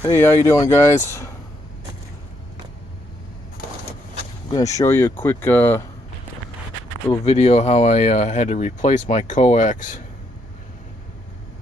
Hey, how you doing, guys? I'm going to show you a quick little video how I had to replace my coax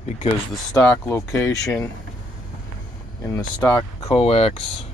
because the stock location in the stock coax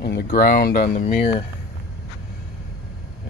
in the ground on the mirror,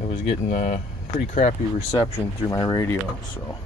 it was getting a pretty crappy reception through my radio, so,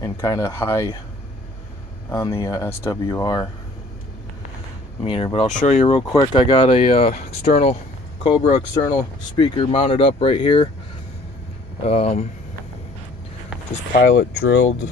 and kind of high on the SWR meter. But I'll show you real quick. I got a Cobra external speaker mounted up right here. Just pilot drilled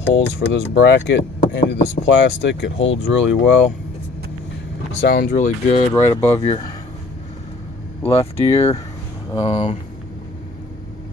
holes for this bracket into this plastic. It holds really well, sounds really good right above your left ear. I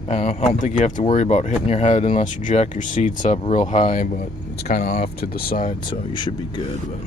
don't think you have to worry about hitting your head unless you jack your seats up real high, but it's kind of off to the side, so you should be good. But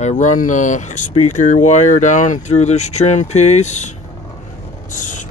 I run the speaker wire down through this trim piece,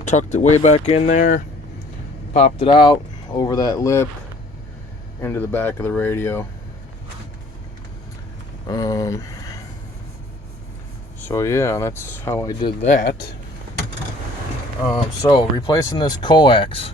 tucked it way back in there, popped it out over that lip into the back of the radio. So yeah, that's how I did that. So replacing this coax,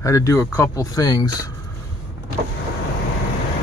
I had to do a couple things.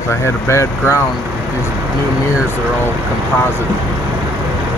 I had a bad ground. These new mirrors are all composite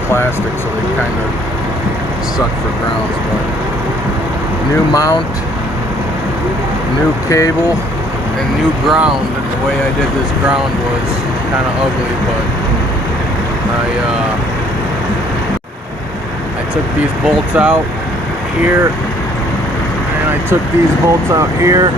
plastic, so they kind of suck for grounds. But new mount, new cable, and new ground. And the way I did this ground was kind of ugly, but I took these bolts out here, and I took these bolts out here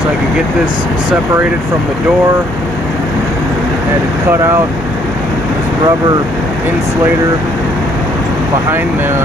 so I could get this separated from the door. I had to cut out this rubber insulator behind the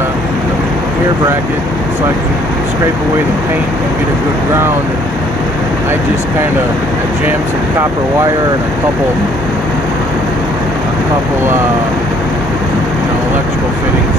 ear bracket so I can scrape away the paint and get a good ground. And I just kind of jammed some copper wire and a couple electrical fittings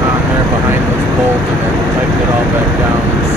on there behind this bolt, and then tightened it all back down. It's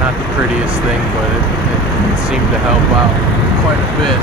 not the prettiest thing, but it seemed to help out quite a bit.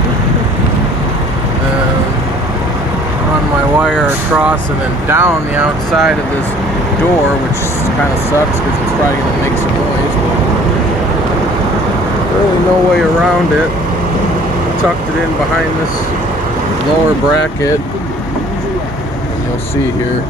Run my wire across and then down the outside of this door, which kind of sucks because it's probably going to make some noise, but really no way around it. Tucked it in behind this lower bracket, and you'll see here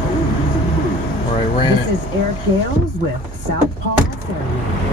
where I ran it. This is Eric Hales with Southpaw.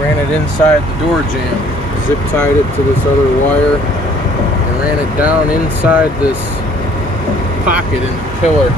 Ran it inside the door jamb, zip tied it to this other wire, and ran it down inside this pocket in the pillar.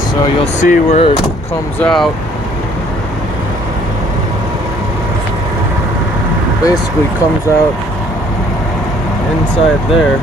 So you'll see where it comes out. Basically comes out inside there,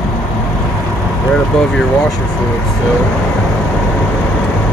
right above your washer fluid fill,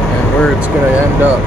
and where it's going to end up.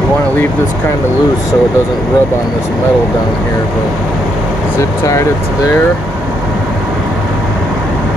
You want to leave this kind of loose so it doesn't rub on this metal down here, but zip tied it to there.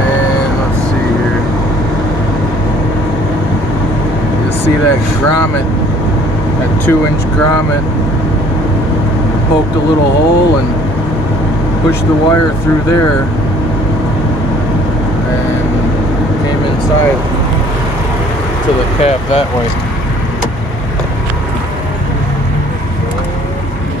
And let's see here. You'll see that grommet, that 2-inch grommet, poked a little hole and pushed the wire through there and came inside to the cab that way.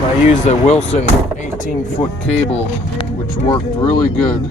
I used a Wilson 18-foot cable, which worked really good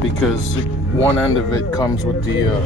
because one end of it comes with the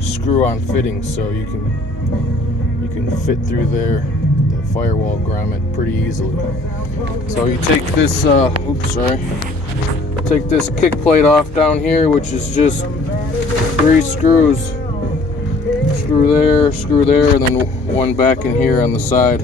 screw-on fitting, so you can fit through there, the firewall grommet, pretty easily. So you take this, take this kick plate off down here, which is just 3 screws. Screw there, and then one back in here on the side.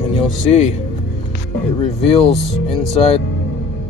And you'll see it reveals inside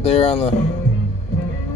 there on the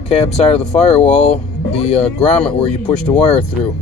cab side of the firewall the grommet where you push the wire through.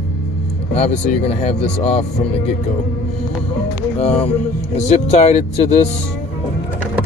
Obviously you're going to have this off from the get-go. Zip tied it to this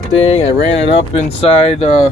thing. I ran it up inside. You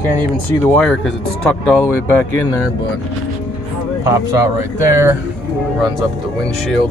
can't even see the wire because it's tucked all the way back in there, but pops out right there, runs up the windshield.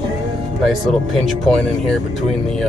Nice little pinch point in here between the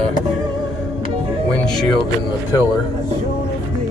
windshield and the pillar.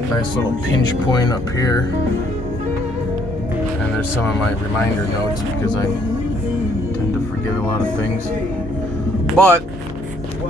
Nice little pinch point up here. And there's some of my reminder notes because I tend to forget a lot of things. But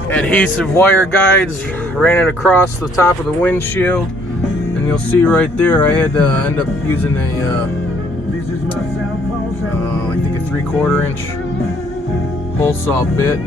adhesive wire guides, ran it across the top of the windshield, and you'll see right there I had to end up using a I think a 3/4 inch hole saw bit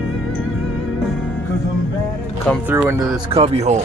to come through into this cubby hole,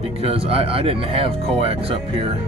because I didn't have coax up here.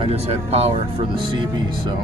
I just had power for the CB, so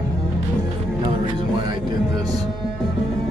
another reason why I did this,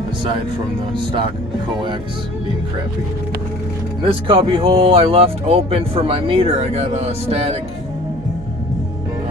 aside from the stock coax being crappy. And this cubby hole I left open for my meter. I got a static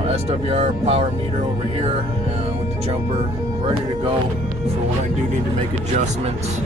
SWR power meter over here with the jumper ready to go for when I do need to make adjustments.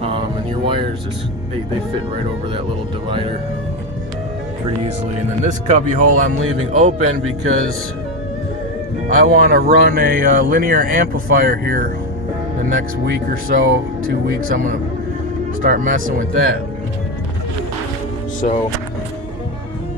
And your wires just they fit right over that little divider pretty easily. And then this cubby hole I'm leaving open because I want to run a linear amplifier here the next week or so, 2 weeks. I'm gonna start messing with that. So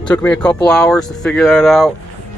took me a couple hours to figure that out.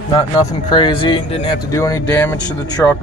Nothing crazy, didn't have to do any damage to the truck,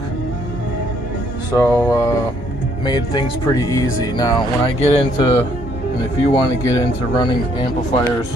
so made things pretty easy. Now when I get into, and if you want to get into running amplifiers,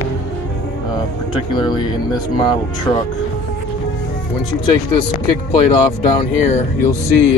particularly in this model truck, once you take this kick plate off down here, you'll see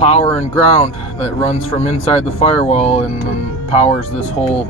power and ground that runs from inside the firewall and then powers this whole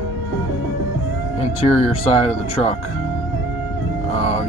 interior side of the truck.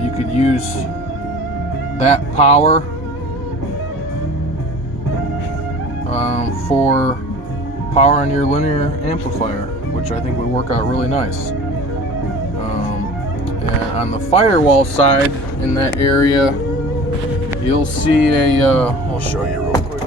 You could use that power for powering your linear amplifier, which I think would work out really nice. And on the firewall side in that area, you'll see I'll show you real quick.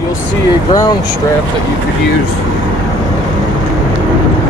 You'll see a ground strap that you could use,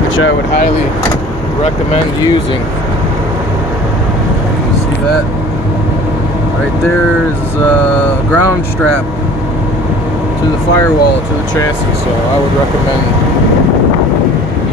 which I would highly recommend using. You see that? Right there is a ground strap to the firewall, to the chassis, so I would recommend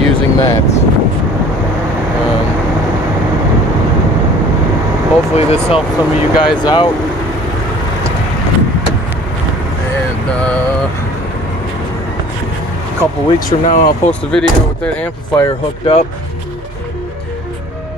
using that. Hopefully this helps some of you guys out. And a couple weeks from now I'll post a video with that amplifier hooked up.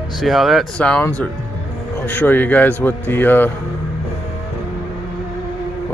See how that sounds. I'll show you guys what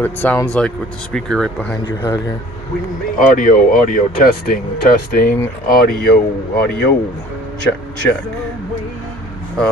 it sounds like with the speaker right behind your head here. Audio, testing, audio, check.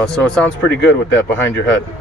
So it sounds pretty good with that behind your head. I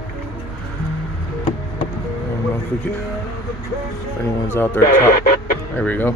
don't know if anyone's out there talking. There we go.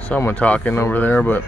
Someone talking over there, but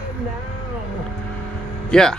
yeah,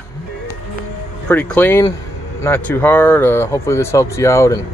pretty clean, not too hard. Hopefully this helps you out and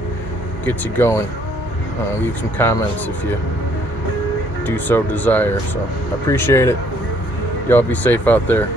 gets you going. Leave some comments if you do so desire. So I appreciate it. Y'all be safe out there.